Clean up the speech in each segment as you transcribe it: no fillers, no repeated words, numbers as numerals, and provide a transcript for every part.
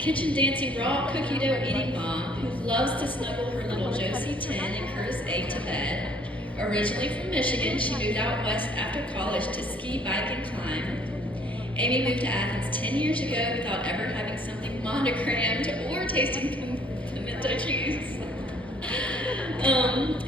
kitchen dancing, raw cookie dough eating mom who loves to snuggle her little Josie 10 and Curtis 8 to bed. Originally from Michigan, she moved out west after college to ski, bike, and climb. Amy moved to Athens 10 years ago without ever having something monogrammed or tasting pimento cheese.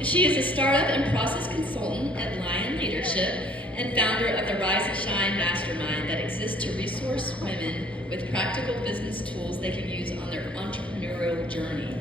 She is a startup and process consultant at Lion Leadership and founder of the Rise and Shine Mastermind that exists to resource women with practical business tools they can use on their entrepreneurial journey.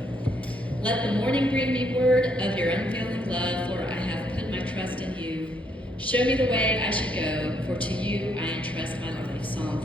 Let the morning bring me word of your unfailing love, for I have put my trust in you. Show me the way I should go, for to you I entrust my life. Psalm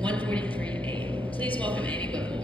143:8. Please welcome Amy Whipple.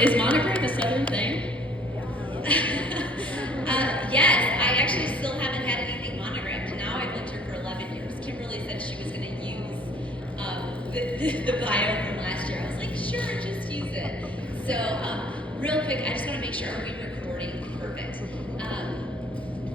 Is monogram a Southern thing? Yes, I actually still haven't had anything monogrammed. Now I've lived here for 11 years. Kimberly said she was going to use the bio from last year. I was like, sure, just use it. So real quick, I just want to make sure, are we recording? Perfect.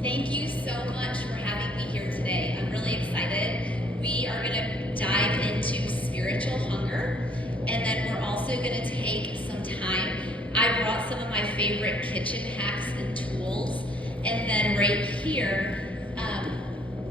Thank you so much for having me here today. I'm really excited. We are going to dive into spiritual hunger, and then we're also going to take some time. I brought some of my favorite kitchen hacks and tools, and then right here,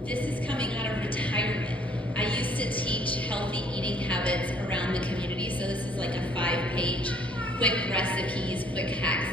this is coming out of retirement. I used to teach healthy eating habits around the community, so this is like a 5-page quick recipes, quick hacks.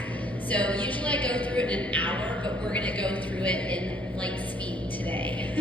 So usually I go through it in an hour, but we're gonna go through it in light speed today.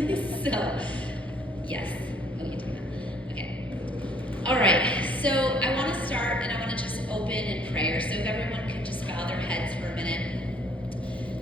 So, yes. Oh, you doing that? Okay. All right, so I wanna start and I wanna just open in prayer. So if everyone could just bow their heads for a minute.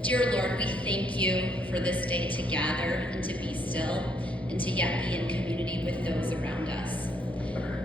Dear Lord, we thank you for this day to gather and to be still and to yet be in community with those around us.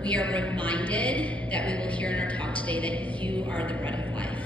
We are reminded that we will hear in our talk today that you are the bread of life.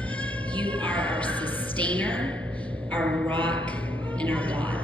You are our sustainer, our rock, and our God.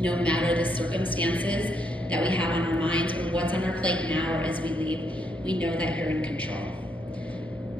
No matter the circumstances that we have on our minds or what's on our plate now or as we leave, we know that you're in control.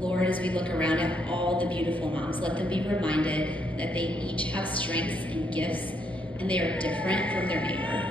Lord, as we look around at all the beautiful moms, let them be reminded that they each have strengths and gifts, and they are different from their neighbor.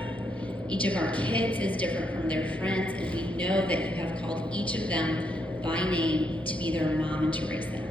Each of our kids is different from their friends, and we know that you have called each of them by name to be their mom and to raise them.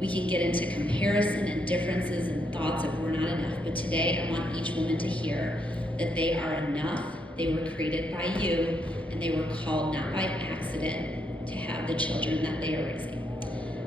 We can get into comparison and differences and thoughts of we're not enough, but today I want each woman to hear that they are enough, they were created by you, and they were called not by accident to have the children that they are raising.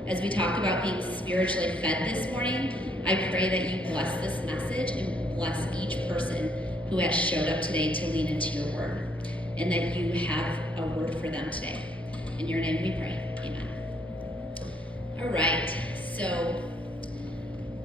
As we talk about being spiritually fed this morning, I pray that you bless this message and bless each person who has showed up today to lean into your word, and that you have a word for them today. In your name we pray, amen. All right, so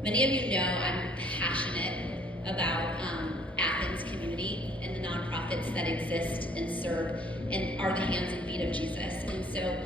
many of you know I'm passionate about Athens community and the nonprofits that exist and serve and are the hands and feet of Jesus. And so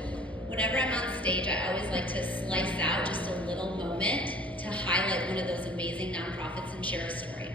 whenever I'm on stage, I always like to slice out just a little moment to highlight one of those amazing nonprofits and share a story.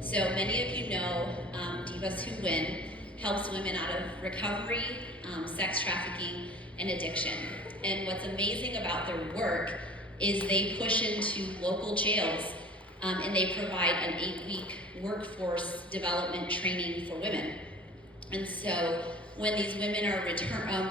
So many of you know Divas Who Win helps women out of recovery, sex trafficking, and addiction. And what's amazing about their work is they push into local jails and they provide an 8-week workforce development training for women. And so when these women are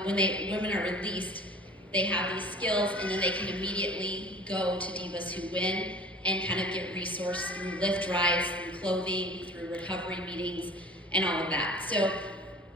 women are released, they have these skills, and then they can immediately go to Divas Who Win and kind of get resourced through Lyft rides, through clothing, through recovery meetings, and all of that. So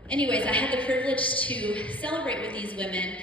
anyways, I had the privilege to celebrate with these women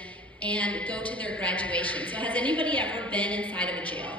and go to their graduation. So has anybody ever been inside of a jail?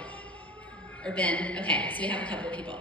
Or been? Okay, so we have a couple of people.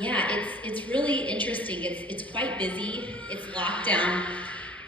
Yeah, it's really interesting. It's quite busy. It's locked down,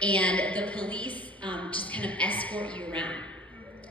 and the police just kind of escort you around.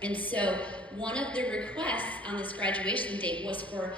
And so one of the requests on this graduation date was for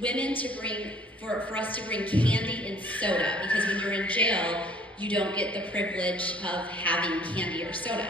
women to bring, for us to bring candy and soda, because when you're in jail, you don't get the privilege of having candy or soda.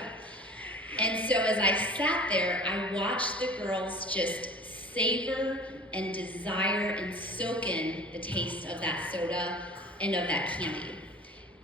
And so as I sat there, I watched the girls just savor and desire and soak in the taste of that soda and of that candy.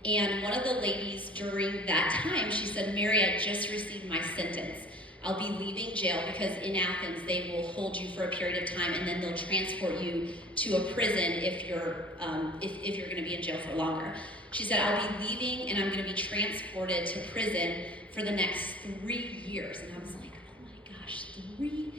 And one of the ladies during that time, she said, "Mary, I just received my sentence. I'll be leaving jail because in Athens, they will hold you for a period of time and then they'll transport you to a prison if you're going to be in jail for longer." She said, I'll be leaving and I'm going to be transported to prison for the next 3 years. And I was like, oh my gosh, 3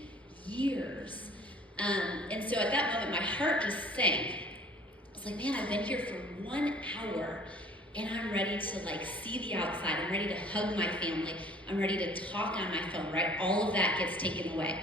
years. And so at that moment, my heart just sank. I was like, man, I've been here for 1 hour and I'm ready to like see the outside. I'm ready to hug my family. I'm ready to talk on my phone, right? All of that gets taken away.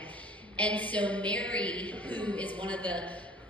And so Mary, who is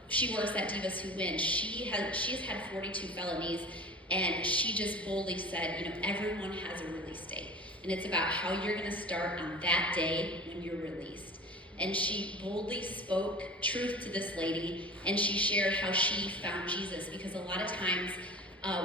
she works at Divas Who Win, she has had 42 felonies, and she just boldly said, everyone has a release date. And it's about how you're gonna start on that day when you're released. And she boldly spoke truth to this lady, and she shared how she found Jesus, because a lot of times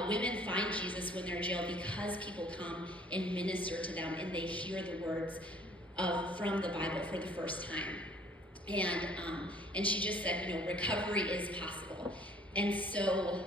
women find Jesus when they're in jail because people come and minister to them and they hear the words from the Bible for the first time. And she just said, recovery is possible. And so,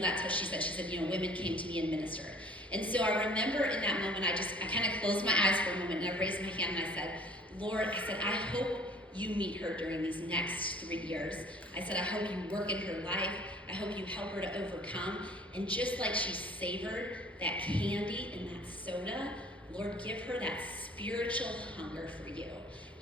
that's how she said. She said, women came to me and ministered. And so I remember in that moment, I kind of closed my eyes for a moment and I raised my hand and I said, Lord, I hope you meet her during these next 3 years. I said, I hope you work in her life. I hope you help her to overcome. And just like she savored that candy and that soda, Lord, give her that spiritual hunger for you.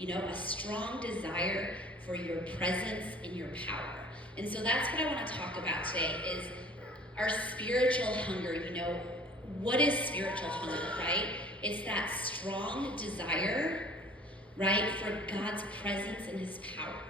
A strong desire for your presence and your power. And so that's what I want to talk about today is our spiritual hunger. What is spiritual hunger, right? It's that strong desire, right, for God's presence and his power.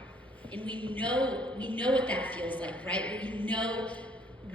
And we know what that feels like, right? We know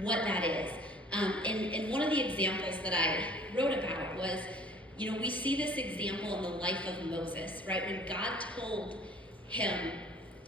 what that is. And one of the examples that I wrote about was, we see this example in the life of Moses, right? When God told him,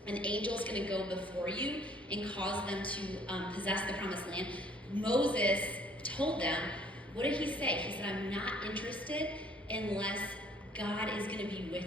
an angel's going to go before you and cause them to possess the promised land, Moses told them, what did he say? He said, I'm not interested unless God is going to be with,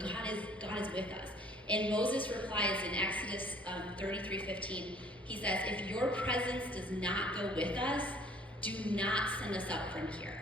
God is with us. And Moses replies in Exodus 33:15, he says, if your presence does not go with us, do not send us up from here.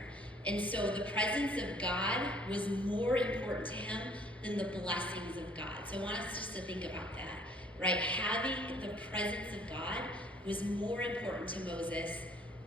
And so the presence of God was more important to him than the blessings of God. So I want us just to think about that, right? Having the presence of God was more important to Moses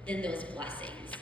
than those blessings.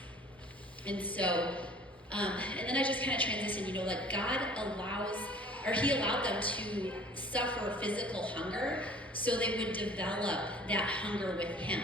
And so, and then I just kind of transitioned, God he allowed them to suffer physical hunger so they would develop that hunger with him.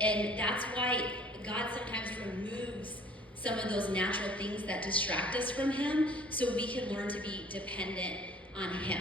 And that's why God sometimes removes some of those natural things that distract us from him so we can learn to be dependent on him.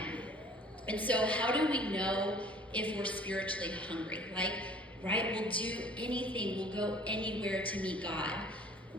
And so how do we know if we're spiritually hungry? We'll do anything, we'll go anywhere to meet God.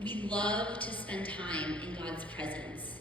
We love to spend time in God's presence.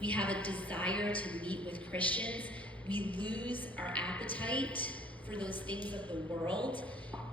We have a desire to meet with Christians. We lose our appetite for those things of the world.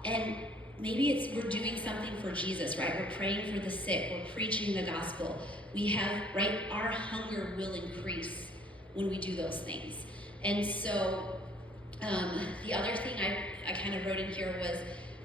And maybe we're doing something for Jesus, right? We're praying for the sick. We're preaching the gospel. We have, right, our hunger will increase when we do those things. And so the other thing I kind of wrote in here was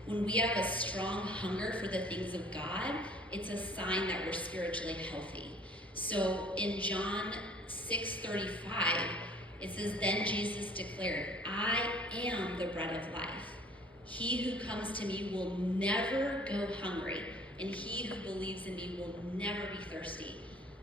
when we have a strong hunger for the things of God, it's a sign that we're spiritually healthy. So in John 6:35, it says, then Jesus declared, I am the bread of life. He who comes to me will never go hungry, and he who believes in me will never be thirsty.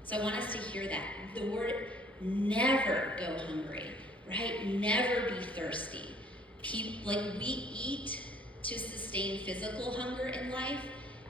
So I want us to hear that. The word never go hungry, right? Never be thirsty. We eat to sustain physical hunger in life,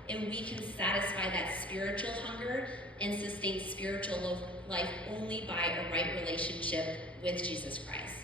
and we can satisfy that spiritual hunger and sustain spiritual life only by a right relationship with Jesus Christ.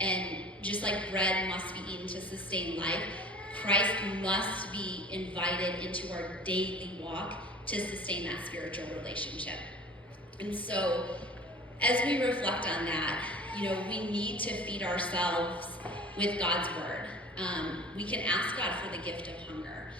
And just like bread must be eaten to sustain life, Christ must be invited into our daily walk to sustain that spiritual relationship. And so, as we reflect on that, we need to feed ourselves with God's word. We can ask God for the gift of hunger.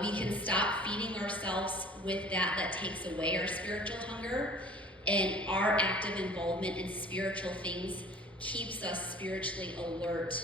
We can stop feeding ourselves with that takes away our spiritual hunger, and our active involvement in spiritual things keeps us spiritually alert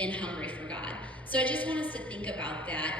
and hungry for God. So I just want us to think about that.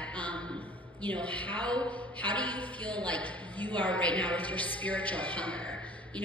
How do you feel like you are right now with your spiritual hunger?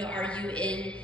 Are you in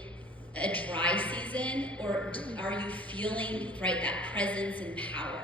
a dry season, or are you feeling, right, that presence and power?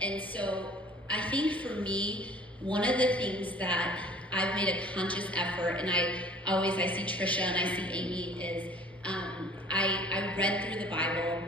And so I think for me, one of the things that I've made a conscious effort, and I see Trisha and I see Amy, is I read through the Bible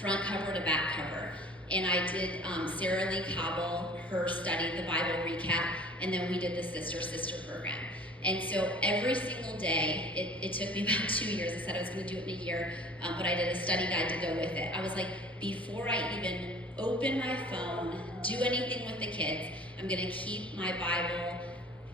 front cover to back cover. And I did Sarah Lee Cobble, her study, the Bible recap, and then we did the Sister program. And so every single day, it took me about 2 years. I said I was going to do it in a year, but I did a study guide to go with it. I was like, before I even open my phone, do anything with the kids, I'm going to keep my Bible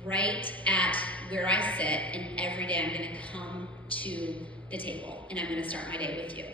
right at where I sit, and every day I'm going to come to the table, and I'm going to start my day with you.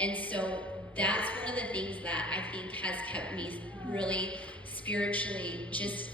And so that's one of the things that I think has kept me really spiritually just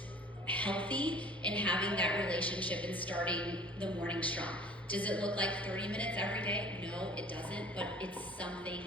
healthy and having that relationship and starting the morning strong. Does it look like 30 minutes every day? No, it doesn't, but it's something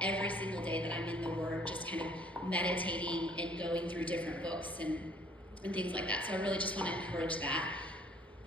every single day that I'm in the Word, just kind of meditating and going through different books and things like that. So I really just want to encourage that.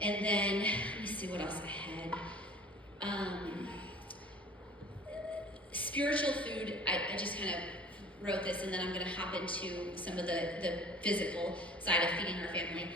And then, let me see what else I had. Spiritual food, I just kind of wrote this, and then I'm going to hop into some of the physical side of feeding our family.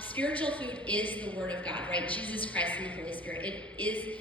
Spiritual food is the Word of God, right? Jesus Christ and the Holy Spirit. It is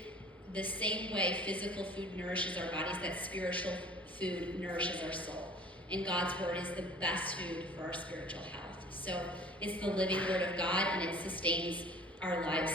the same way physical food nourishes our bodies, that spiritual food nourishes our soul. And God's Word is the best food for our spiritual health. So it's the living Word of God, and it sustains our lives.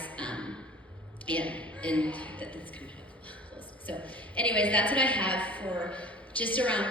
And that's kind of close. So anyways, that's what I have for just around,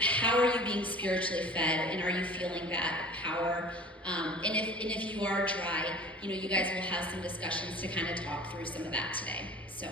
how are you being spiritually fed, and are you feeling that power? And if you are dry, you guys will have some discussions to kind of talk through some of that today. So,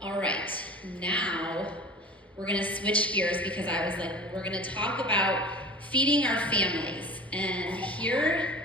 all right, now we're going to switch gears, because I was like, we're going to talk about feeding our families. And here,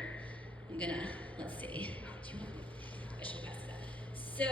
I'm going to, let's see. I should pass it up. So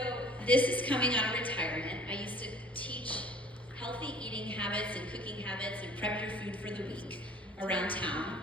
this is coming out of retirement. I used to teach healthy eating habits and cooking habits and prep your food for the week around town.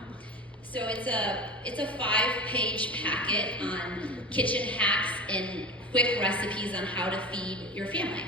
So it's a 5-page packet on kitchen hacks and quick recipes on how to feed your family.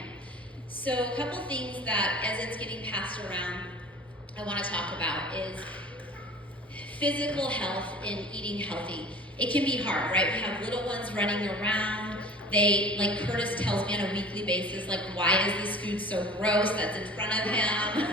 So a couple things that, as it's getting passed around, I want to talk about is physical health and eating healthy. It can be hard, right? We have little ones running around. They, like Curtis tells me on a weekly basis, like, why is this food so gross that's in front of him?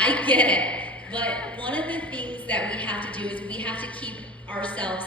I get it. But one of the things that we have to do is we have to keep ourselves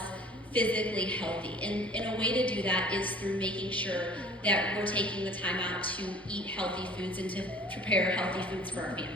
physically healthy. And a way to do that is through making sure that we're taking the time out to eat healthy foods and to prepare healthy foods for our family.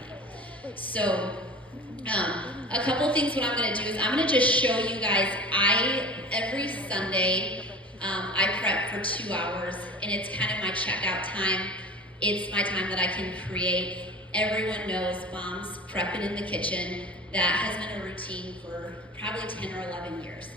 So a couple things what I'm going to do is I'm going to just show you guys, every Sunday, I prep for 2 hours, and it's kind of my checkout time. It's my time that I can create. Everyone knows Mom's prepping in the kitchen. That has been a routine for probably 10 or 11 years.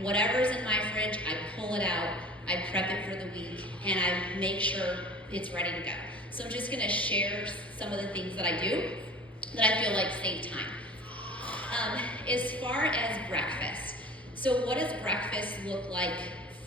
Whatever's in my fridge, I pull it out, I prep it for the week, and I make sure it's ready to go. So I'm just going to share some of the things that I do that I feel like save time. As far as breakfast, so what does breakfast look like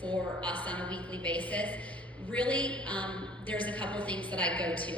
for us on a weekly basis? Really, there's a couple things that I go to.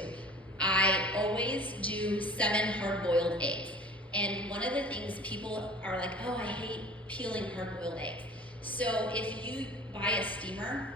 I always do 7 hard-boiled eggs. And one of the things people are like, oh, I hate peeling hard-boiled eggs. So if you buy a steamer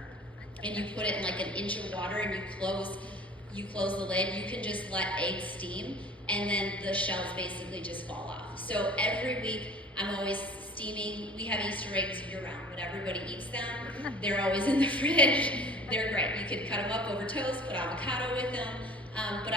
and you put it in like an inch of water and you close the lid, you can just let eggs steam, and then the shells basically just fall off. So every week I'm always steaming. We have Easter eggs year-round, but everybody eats them. They're always in the fridge. They're great. You can cut them up over toast, put avocado with them. But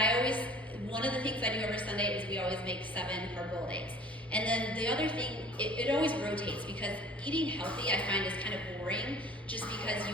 one of the things I do every Sunday is we always make 7 hard-boiled eggs. And then the other thing, it always rotates, because eating healthy I find is kind of boring, just because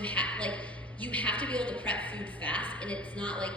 you have to be able to prep food fast, and it's not like,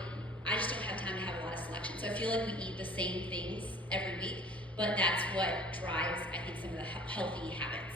I just don't have time to have a lot of selection. So I feel like we eat the same things every week, but that's what drives, I think, some of the healthy habits.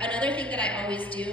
Another thing that I always do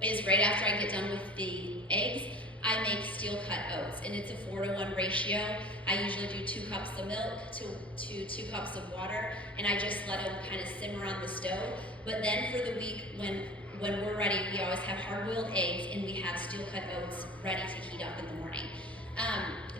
is right after I get done with the eggs, I make steel cut oats, and it's a 4-to-1 ratio. I usually do 2 cups of milk to 2 cups of water, and I just let them kind of simmer on the stove. But then for the week, when we're ready, we always have hard-boiled eggs, and we have steel cut oats ready to heat up in the morning.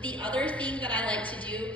The other thing that I like to do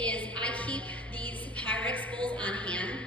is I keep these Pyrex bowls on hand,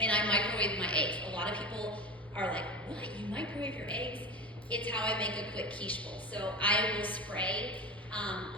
and I microwave my eggs. A lot of people are like, what, you microwave your eggs? It's how I make a quick quiche bowl. So I will spray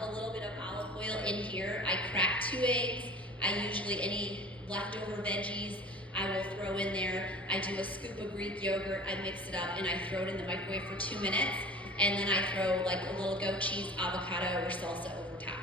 a little bit of olive oil in here. I crack 2 eggs. I usually, any leftover veggies, I will throw in there. I do a scoop of Greek yogurt, I mix it up, and I throw it in the microwave for 2 minutes, and then I throw like a little goat cheese, avocado, or salsa over top.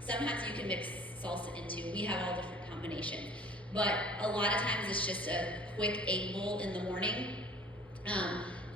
Sometimes you can mix salsa into. We have all different combinations. But a lot of times it's just a quick egg bowl in the morning.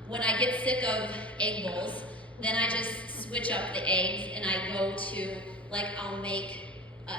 When I get sick of egg bowls, then I just switch up the eggs and I go to, like, I'll make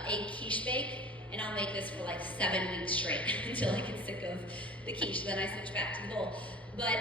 egg quiche bake, and I'll make this for like 7 weeks straight until I get sick of the quiche. Then I switch back to the bowl. But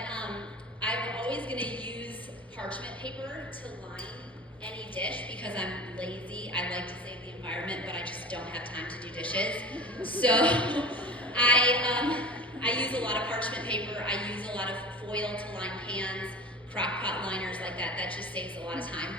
I'm always gonna use parchment paper to line any dish because I'm lazy. I like to save the environment, but I just don't have time to do dishes. So I use a lot of parchment paper. I use a lot of foil to line pans, crock pot liners like that. That just saves a lot of time.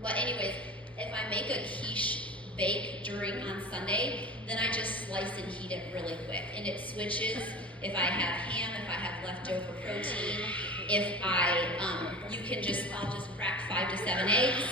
But anyways, if I make a quiche bake on Sunday, then I just slice and heat it really quick. And it switches if I have ham, if I have leftover protein, if I'll just crack 5 to 7 eggs.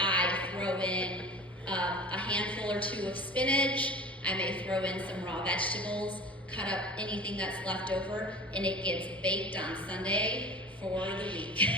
I throw in a handful or 2 of spinach. I may throw in some raw vegetables, cut up anything that's left over, and it gets baked on Sunday for the week.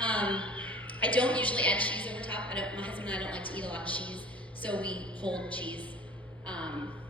I don't usually add cheese over top. My husband and I don't like to eat a lot of cheese, so we hold cheese.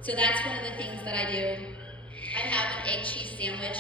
So that's one of the things that I do. I have an egg cheese sandwich,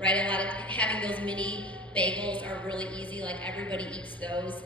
right? Having those mini bagels are really easy, like everybody eats those.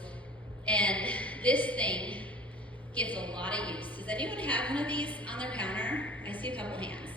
And this thing gets a lot of use. Does anyone have one of these on their counter? I see a couple hands.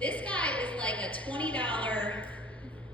This guy is like a $20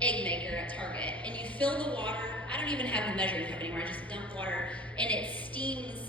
egg maker at Target, and you fill the water. I don't even have the measuring cup anymore. I just dump water, and it steams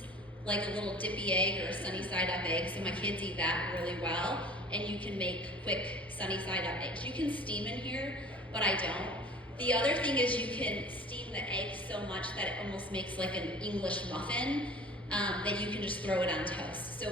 like a little dippy egg or a sunny side up egg. So my kids eat that really well, and you can make quick sunny side up eggs. You can steam in here, but I don't. The other thing is you can steam the egg so much that it almost makes like an English muffin that you can just throw it on toast. So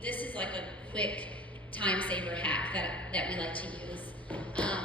this is like a quick time saver hack that we like to use.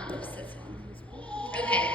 What's this one? Okay,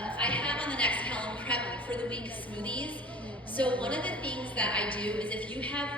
I have on the next column prep for the week smoothies. So one of the things that I do is if you have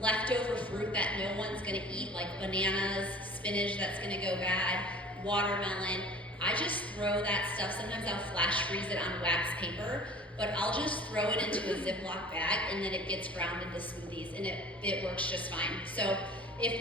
leftover fruit that no one's gonna eat, like bananas, spinach that's gonna go bad, watermelon, I just throw that stuff. Sometimes I'll flash freeze it on wax paper, but I'll just throw it into a Ziploc bag, and then it gets ground into smoothies, and it works just fine. So if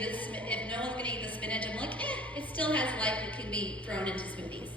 no one's gonna eat the spinach, I'm like, it still has life. It can be thrown into smoothies.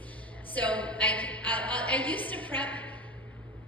So I used to prep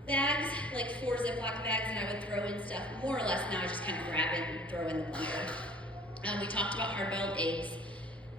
bags, like 4 Ziploc bags, and I would throw in stuff. More or less now I just kind of grab it and throw in the blender. We talked about hard-boiled eggs,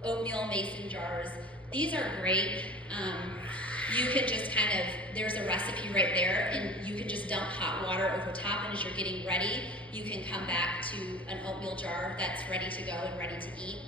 oatmeal mason jars. These are great. You can just there's a recipe right there, and you can just dump hot water over top, and as you're getting ready, you can come back to an oatmeal jar that's ready to go and ready to eat.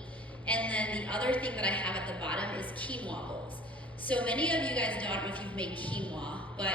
And then the other thing that I have at the bottom is quinoa bowls. So many of you guys don't know if you've made quinoa, but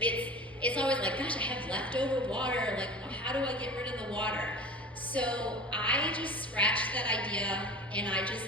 it's always like, gosh, I have leftover water, like how do I get rid of the water? So I just scratched that idea, and I just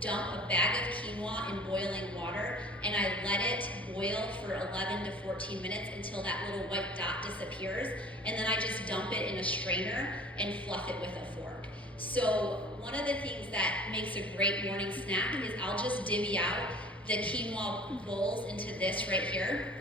dump a bag of quinoa in boiling water, and I let it boil for 11 to 14 minutes until that little white dot disappears, and then I just dump it in a strainer and fluff it with a fork. So one of the things that makes a great morning snack is I'll just divvy out the quinoa bowls into this right here,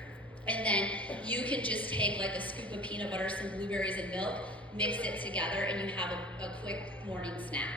and then you can just take like a scoop of peanut butter, some blueberries and milk, mix it together, and you have a quick morning snack.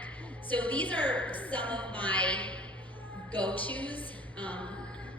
So these are some of my go-tos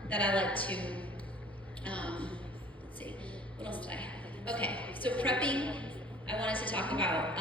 that I like to, let's see, what else did I have? Okay, so prepping, I wanted to talk about,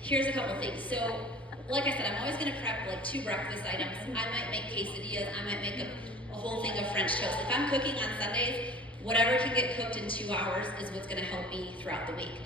here's a couple things. So, like I said, I'm always gonna prep like 2 breakfast items. I might make quesadillas, I might make a whole thing of French toast. If I'm cooking on Sundays, whatever can get cooked in 2 hours is what's gonna help me throughout the week.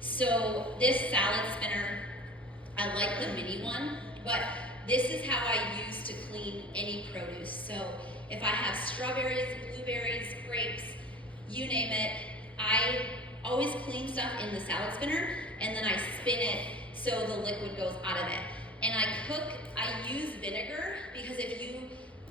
So this salad spinner, I like the mini one, but this is how I use to clean any produce. So if I have strawberries, blueberries, grapes, you name it, I always clean stuff in the salad spinner, and then I spin it so the liquid goes out of it. And I use vinegar because if you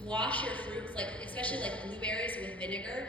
wash your fruits, like especially like blueberries with vinegar,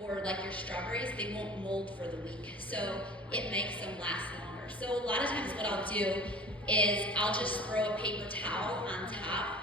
or like your strawberries, they won't mold for the week. So it makes them last longer. So a lot of times what I'll do is I'll just throw a paper towel on top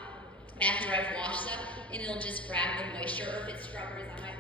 after I've washed them, and it'll just grab the moisture. Or if it's strawberries, I might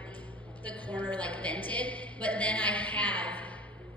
leave the corner like vented. But then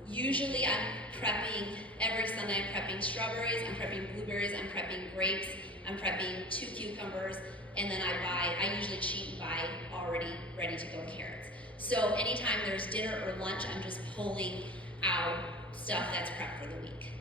usually I'm prepping, every Sunday I'm prepping strawberries, I'm prepping blueberries, I'm prepping grapes, I'm prepping 2 cucumbers, and then I usually cheat and buy already ready to go carrots. So anytime there's dinner or lunch, I'm just pulling out stuff that's prepped for the week.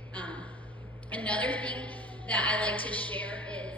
Another thing that I like to share is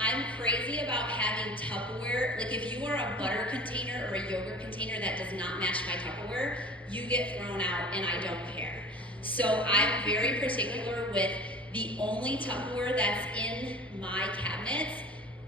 I'm crazy about having Tupperware. Like if you are a butter container or a yogurt container that does not match my Tupperware, you get thrown out and I don't care. So I'm very particular with the only Tupperware that's in my cabinets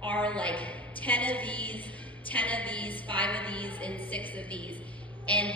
are like 10 of these, 10 of these, 5 of these, and 6 of these. And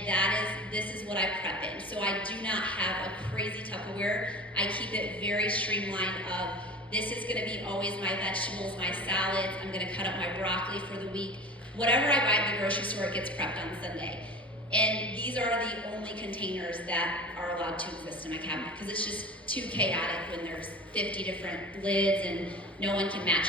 this is what I prep in. So I do not have a crazy Tupperware. I keep it very streamlined of, this is gonna be always my vegetables, my salads, I'm gonna cut up my broccoli for the week. Whatever I buy at the grocery store, it gets prepped on Sunday. And these are the only containers that are allowed to exist in my cabinet because it's just too chaotic when there's 50 different lids and no one can match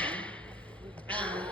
them.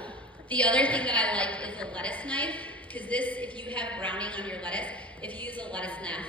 The other thing that I like is a lettuce knife, because if you have browning on your lettuce, if you use a lettuce knife,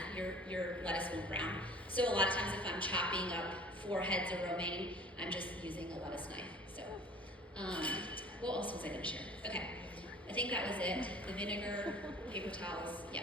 your lettuce will brown. So a lot of times if I'm chopping up 4 heads of romaine, I'm just using a lettuce knife. So, what else was I going to share? Okay, I think that was it. The vinegar, paper towels, yeah.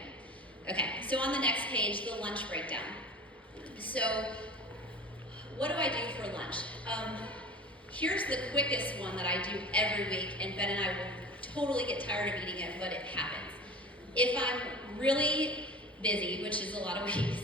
Okay, so on the next page, the lunch breakdown. So, what do I do for lunch? Here's the quickest one that I do every week, and Ben and I will totally get tired of eating it, but it happens. If I'm really busy, which is a lot of weeks,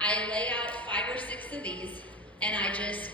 I lay out 5 or 6 of these, and I just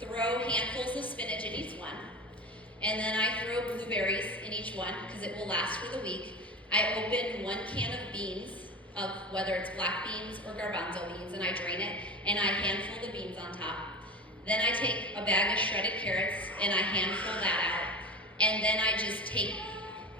throw handfuls of spinach in each one. And then I throw blueberries in each one, because it will last for the week. I open 1 can of beans, of whether it's black beans or garbanzo beans, and I drain it, and I handful the beans on top. Then I take a bag of shredded carrots, and I handful that out. And then I just take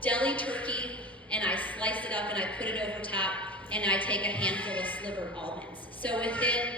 deli turkey, and I slice it up, and I put it over top, and I take a handful of slivered almonds. So within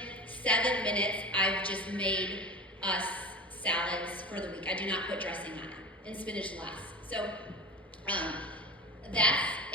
7 minutes, I've just made us salads for the week. I do not put dressing on it, and spinach last. So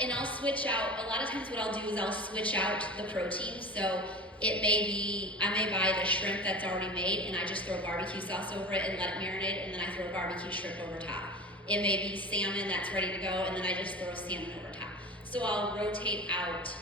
and I'll switch out, a lot of times what I'll do is I'll switch out the protein. So it may be, I may buy the shrimp that's already made, and I just throw barbecue sauce over it and let it marinate, and then I throw barbecue shrimp over top. It may be salmon that's ready to go, and then I just throw salmon over top. So I'll rotate out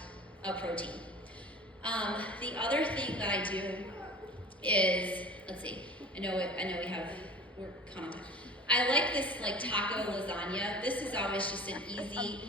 a protein. The other thing that I do is, let's see, we're kind of time. I like this like taco lasagna. This is always just an easy,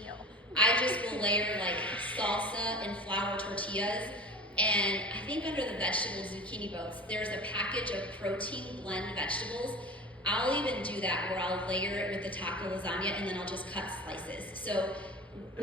I just will layer like salsa and flour tortillas. And I think under the vegetable zucchini boats, there's a package of protein blend vegetables. I'll even do that where I'll layer it with the taco lasagna and then I'll just cut slices. So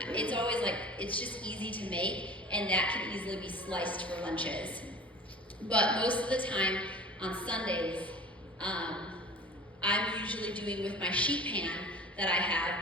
it's always like, it's just easy to make, and that can easily be sliced for lunches. But most of the time on Sundays, I'm usually doing with my sheet pan that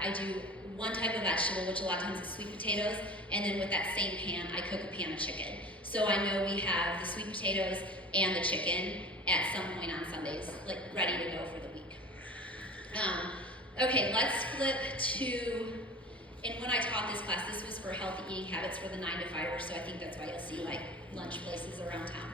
I do 1 type of vegetable, which a lot of times is sweet potatoes, and then with that same pan, I cook a pan of chicken. So I know we have the sweet potatoes and the chicken at some point on Sundays, like ready to go for the week. Okay, let's flip to, and when I taught this class, this was for healthy eating habits for the 9-to-5ers, so I think that's why you'll see like lunch places around town.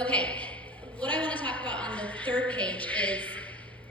Okay, what I want to talk about on the 3rd page is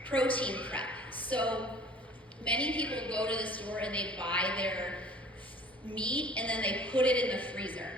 protein prep. So many people go to the store and they buy their meat and then they put it in the freezer.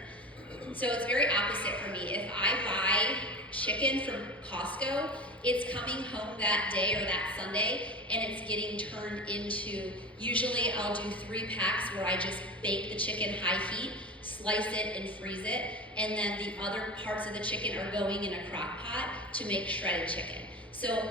So it's very opposite for me. If I buy chicken from Costco, it's coming home that day or that Sunday, and it's getting turned into, usually I'll do 3 packs where I just bake the chicken high heat, slice it and freeze it, and then the other parts of the chicken are going in a crock pot to make shredded chicken. So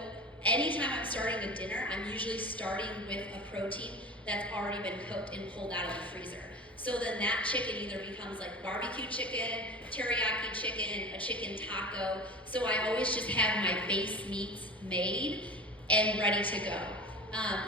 anytime I'm starting a dinner, I'm usually starting with a protein that's already been cooked and pulled out of the freezer. So then that chicken either becomes like barbecue chicken, teriyaki chicken, a chicken taco. So I always just have my base meats made and ready to go.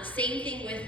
Same thing with,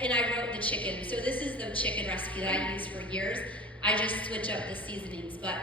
and I wrote the chicken. So this is the chicken recipe that I use for years. I just switch up the seasonings, but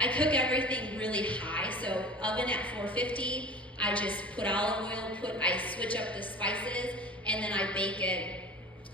I cook everything really high. So oven at 450. I just put olive oil, I switch up the spices, and then I bake it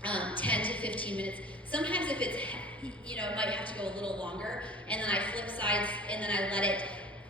10 to 15 minutes. Sometimes if it's, it might have to go a little longer, and then I flip sides, and then I let it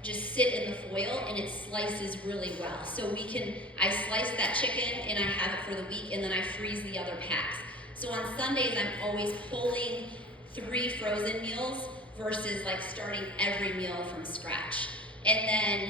just sit in the foil, and it slices really well. So I slice that chicken, and I have it for the week, and then I freeze the other packs. So on Sundays, I'm always pulling 3 frozen meals versus like starting every meal from scratch. And then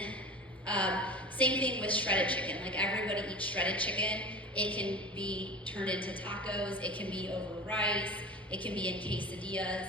same thing with shredded chicken. Like everybody eats shredded chicken. It can be turned into tacos. It can be over rice. It can be in quesadillas.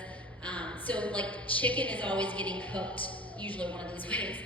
So like chicken is always getting cooked, usually one of these ways.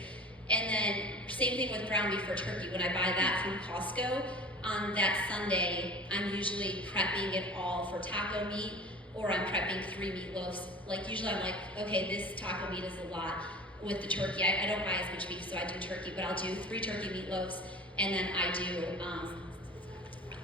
And then same thing with ground beef or turkey. When I buy that from Costco, on that Sunday, I'm usually prepping it all for taco meat, or I'm prepping 3 meatloafs. Like usually I'm like, okay, this taco meat is a lot with the turkey. I don't buy as much beef, so I do turkey, but I'll do 3 turkey meatloafs, and then I do,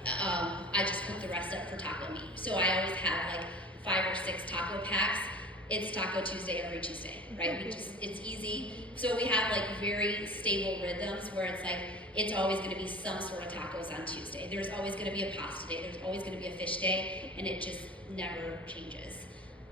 I just cook the rest up for taco meat. So I always have like 5 or 6 taco packs. It's Taco Tuesday every Tuesday, right? It's easy. So we have like very stable rhythms where it's like, it's always gonna be some sort of tacos on Tuesday. There's always gonna be a pasta day. There's always gonna be a fish day, and it just never changes,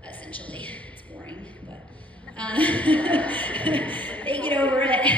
essentially. It's boring, but they get over it.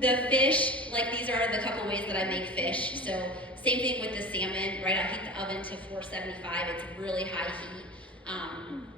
The fish, like these are the couple ways that I make fish. So same thing with the salmon, right? I heat the oven to 475. It's really high heat.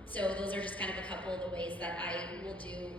So those are just kind of a couple of the ways that I will do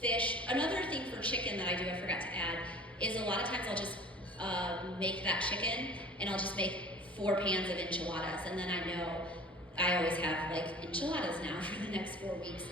fish. Another thing for chicken that I do, I forgot to add, is a lot of times I'll just make that chicken, and I'll just make 4 pans of enchiladas, and then I know I always have like enchiladas now for the next 4 weeks.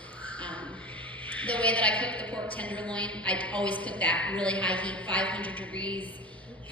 The way that I cook the pork tenderloin, I always cook that really high heat, 500 degrees,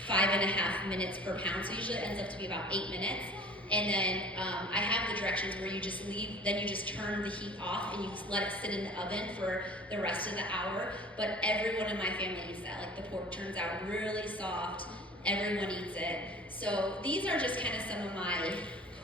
5.5 minutes per pound. So usually it ends up to be about 8 minutes. And then I have the directions where you just leave, then you just turn the heat off and you just let it sit in the oven for the rest of the hour. But everyone in my family eats that. Like the pork turns out really soft. Everyone eats it. So these are just kind of some of my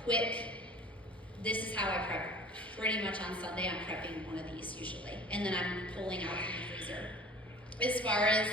quick, this is how I prep. Pretty much on Sunday, I'm prepping one of these usually. And then I'm pulling out from the freezer. As far as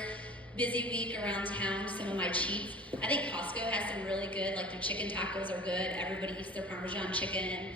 busy week around town, some of my cheats, I think Costco has some really good, like their chicken tacos are good. Everybody eats their Parmesan chicken.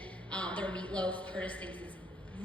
Their meatloaf, Curtis thinks is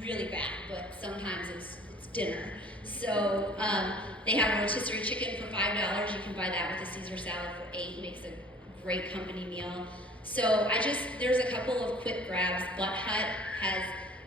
really bad, but sometimes it's dinner. So they have a rotisserie chicken for $5. You can buy that with a Caesar salad for $8. Makes a great company meal. So there's a couple of quick grabs. Butt Hut has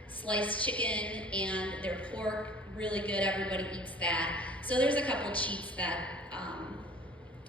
sliced chicken and their pork, really good. Everybody eats that. So there's a couple cheats that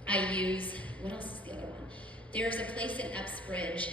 I use. What else is the other one? There's a place in Epsbridge.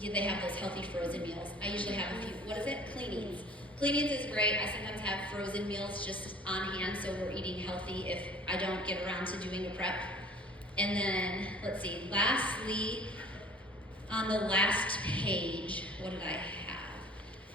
They have those healthy frozen meals. I usually have a few. What is it? Cleanings. Cleanings is great. I sometimes have frozen meals just on hand, so we're eating healthy if I don't get around to doing a prep. And then, let's see, lastly, on the last page, what did I have?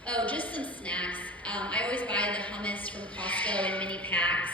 Oh, just some snacks. I always buy the hummus from Costco in mini packs.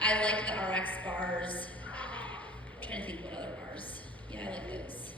I like the RX bars. I'm trying to think what other bars. Yeah, I like those.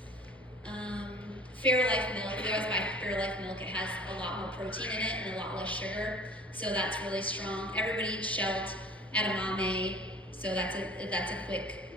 Fairlife milk. We always buy Fairlife milk. It has a lot more protein in it and a lot less sugar, so that's really strong. Everybody eats shelled edamame, so that's a quick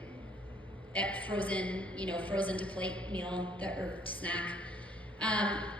frozen to plate meal or snack.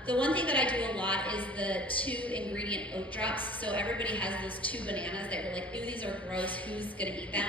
The one thing that I do a lot is the 2-ingredient oat drops. So everybody has those 2 bananas that you're like, ew, these are gross, who's gonna eat them?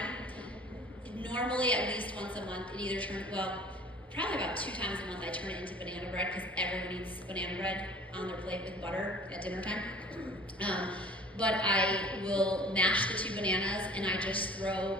Normally at least once a month, probably about 2 times a month I turn it into banana bread because everyone eats banana bread on their plate with butter at dinner time. But I will mash the 2 bananas and I just throw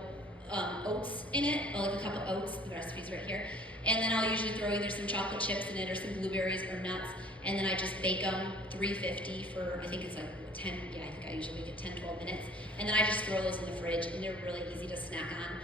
oats in it, like a cup of oats, the recipe's right here. And then I'll usually throw either some chocolate chips in it or some blueberries or nuts. And then I just bake them 350 for, I think it's like 10, I think I usually make it 10, 12 minutes. And then I just throw those in the fridge and they're really easy to snack on.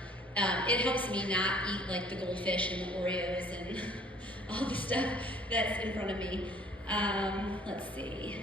It helps me not eat like the goldfish and the Oreos and all the stuff that's in front of me. Let's see.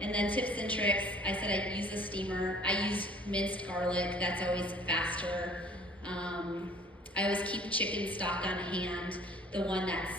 And then tips and tricks, I said I use a steamer. I use minced garlic, that's always faster. I always keep chicken stock on hand, the one that's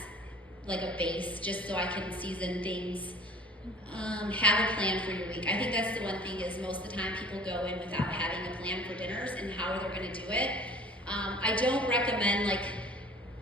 like a base, just so I can season things. Have a plan for your week. I think that's the one thing is most of the time people go in without having a plan for dinners and how they're going to do it. I don't recommend, like,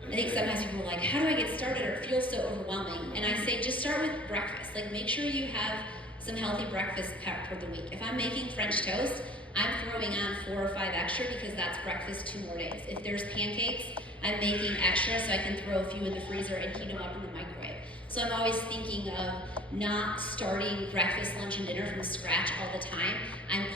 I think sometimes people are like, how do I get started, or it feels so overwhelming? And I say just start with breakfast. Like, make sure you have some healthy breakfast prep for the week. If I'm making French toast, I'm throwing on 4 or 5 extra because that's breakfast 2 more days. If there's pancakes, I'm making extra so I can throw a few in the freezer and heat them up in the microwave. So I'm always thinking of not starting breakfast, lunch, and dinner from scratch all the time. I'm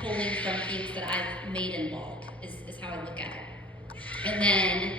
pulling from things that I've made in bulk, is how I look at it. And then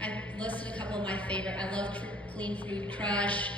I've listed a couple of my favorite. I love Clean Food Crush,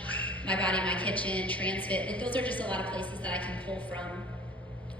My Body, My Kitchen, Transfit. Like, those are just a lot of places that I can pull from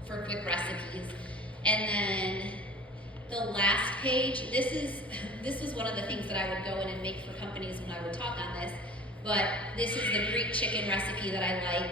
for quick recipes. And then the last page, this was one of the things that I would go in and make for companies when I would talk on this, but this is the Greek chicken recipe that I like.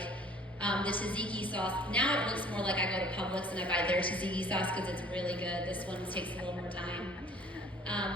The tzatziki sauce. Now it looks more like I go to Publix and I buy their tzatziki sauce because it's really good. This one takes a little more time.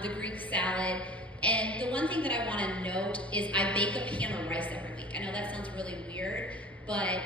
The Greek salad. And the one thing that I want to note is I bake a pan of rice every week. I know that sounds really weird, but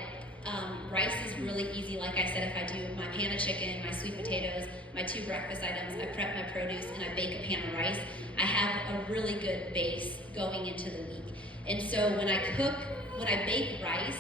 rice is really easy. Like I said, if I do my pan of chicken, my sweet potatoes, my 2 breakfast items, I prep my produce, and I bake a pan of rice, I have a really good base going into the week. And so when I bake rice,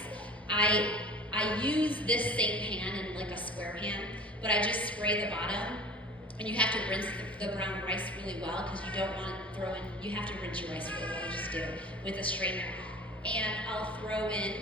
I use this same pan in like a square pan, but I just spray the bottom, and you have to rinse the brown rice really well because you don't want to throw in, you have to rinse your rice really well, I just do, with a strainer. And I'll throw in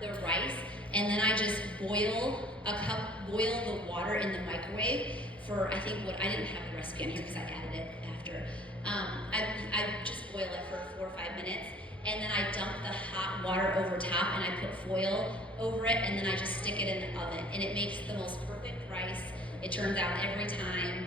the rice, and then I just boil the water in the microwave for, I didn't have the recipe on here because I added it after. I just boil it for 4 or 5 minutes, and then I dump the hot water over top, and I put foil over it, and then I just stick it in the oven, and it makes the most perfect rice. It turns out every time.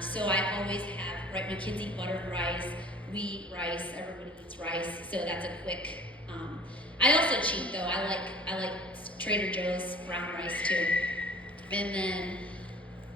So I always have, right, my kids eat buttered rice, we eat rice, everybody eats rice, so that's a quick, I also cheat though, I like Trader Joe's brown rice too. And then,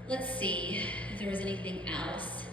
let's see if there was anything else.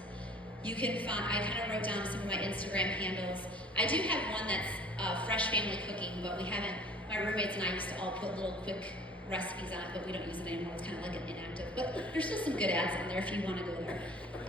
You can find, I kind of wrote down some of my Instagram handles. I do have one that's Fresh Family Cooking, but we haven't, my roommates and I used to all put little quick recipes on it, but we don't use it anymore. It's kind of like an inactive. But there's still some good ads on there if you want to go there.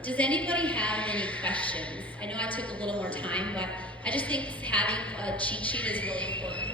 Does anybody have any questions? I know I took a little more time, but I just think having a cheat sheet is really important.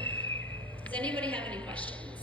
Does anybody have any questions?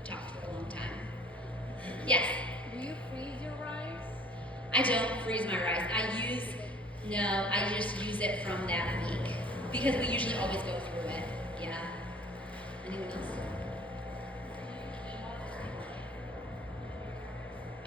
I talked for a long time. Yes? Do you freeze your rice? I don't freeze my rice. I just use it from that week. Because we usually always go through it. Yeah. Anyone else?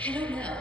I don't know.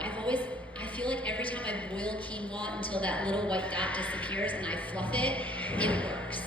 I feel like every time I boil quinoa until that little white dot disappears and I fluff it, it works.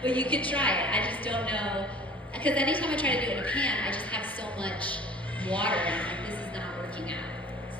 But you could try it. I just don't know. Because anytime I try to do it in a pan, I just have so much water and I'm like, this is not working out.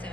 So,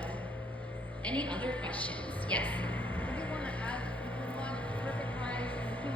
any other questions? Yes? If you want to add, if you want perfect rice and if you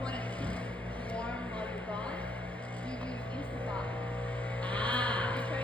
want it to keep warm while you're gone, you use Instant Pot.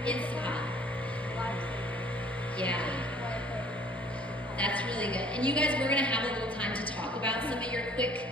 Instant Pot. Lifesaver. Yeah. That's really good. And you guys, we're going to have a little time to talk about some of your quick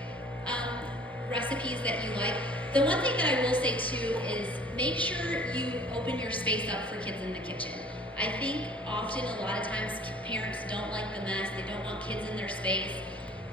recipes that you like. The one thing that I will say too is make sure you open your space up for kids in the kitchen. I think often a lot of times parents don't like the mess. They don't want kids in their space.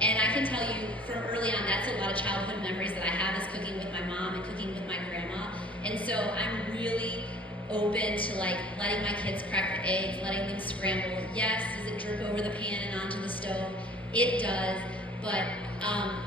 And I can tell you from early on, that's a lot of childhood memories that I have is cooking with my mom and cooking with my grandma. And so I'm really open to like letting my kids crack the eggs, letting them scramble. Yes, does it drip over the pan and onto the stove? It does, but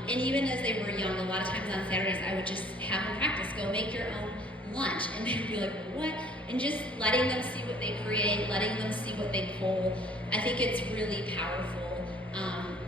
and even as they were young, a lot of times on Saturdays I would just have them practice, go make your own lunch, and they'd be like, what? And just letting them see what they create, letting them see what they pull. I think it's really powerful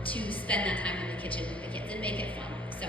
to spend that time in the kitchen with the kids and make it fun. So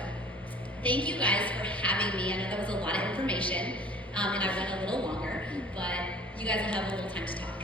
thank you guys for having me. I know that was a lot of information. And I went a little longer, but you guys will have a little time to talk.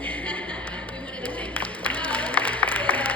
We wanted to thank you.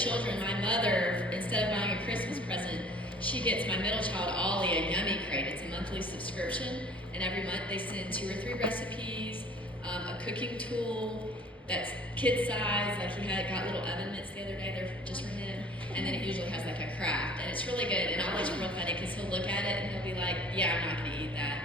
children, my mother, instead of buying a Christmas present, she gets my middle child, Ollie, a Yummy Crate. It's a monthly subscription, and every month they send 2 or 3 recipes, a cooking tool that's kid size. Like he got little oven mitts the other day, they're just for him, and then it usually has like a craft, and it's really good. And Ollie's real funny because he'll look at it and he'll be like, "Yeah, I'm not gonna eat that."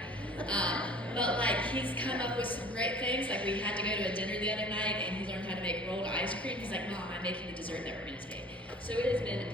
But like he's come up with some great things. Like we had to go to a dinner the other night, and he learned how to make rolled ice cream. He's like, "Mom, I'm making the dessert that we're gonna take." So it has been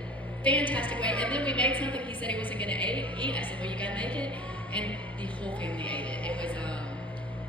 fantastic way. And then we made something he said he wasn't gonna eat. I said, "Well, you gotta make it," and the whole family ate it. It was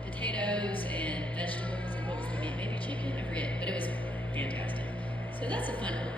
potatoes and vegetables and what was the meat? Maybe chicken? I forget, but it was fantastic. So that's a fun one.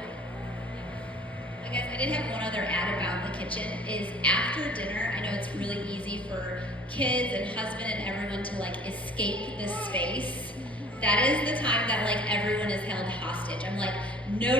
I guess I did have one other ad about the kitchen is after dinner, I know it's really easy for kids and husband and everyone to like escape this space. That is the time that like everyone is held hostage. I'm like, no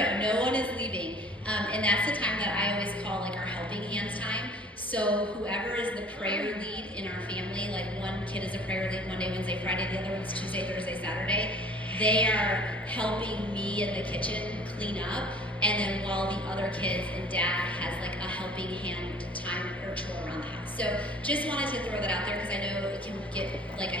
one is leaving. And that's the time that I always call like our helping hands time. So whoever is the prayer lead in our family, like one kid is a prayer lead Monday, Wednesday, Friday, the other one's Tuesday, Thursday, Saturday. They are helping me in the kitchen clean up, and then while the other kids and dad has like a helping hand time or chore around the house. So just wanted to throw that out there because I know it can get like a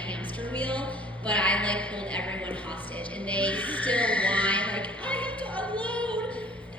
hamster wheel, but I like hold everyone hostage, and they still whine like, I have to unload.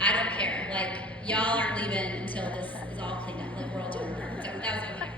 I don't care. Like y'all aren't leaving until this is all cleaned up. Like we're all doing it. So that was okay.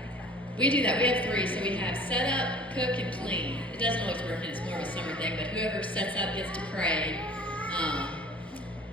We do that. We have 3. So we have set up, cook, and clean. It doesn't always work, and it's more of a summer thing. But whoever sets up gets to pray.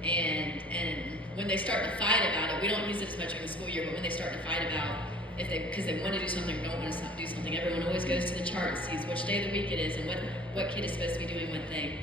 And when they start to fight about it, we don't use it as much in the school year. But when they start to fight about because they want to do something or don't want to do something, everyone always goes to the chart and sees which day of the week it is and what kid is supposed to be doing what thing.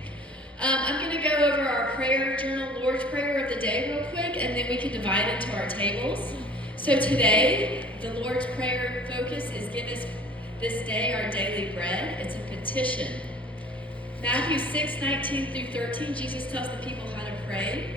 I'm going to go over our prayer journal, Lord's Prayer of the day real quick, and then we can divide into our tables. So today, the Lord's Prayer focus is give us this day our daily bread. It's a petition. Matthew 6:19 through 13, Jesus tells the people how to pray.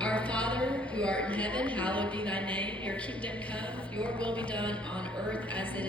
Our Father, who art in heaven, hallowed be thy name. Your kingdom come, your will be done on earth as it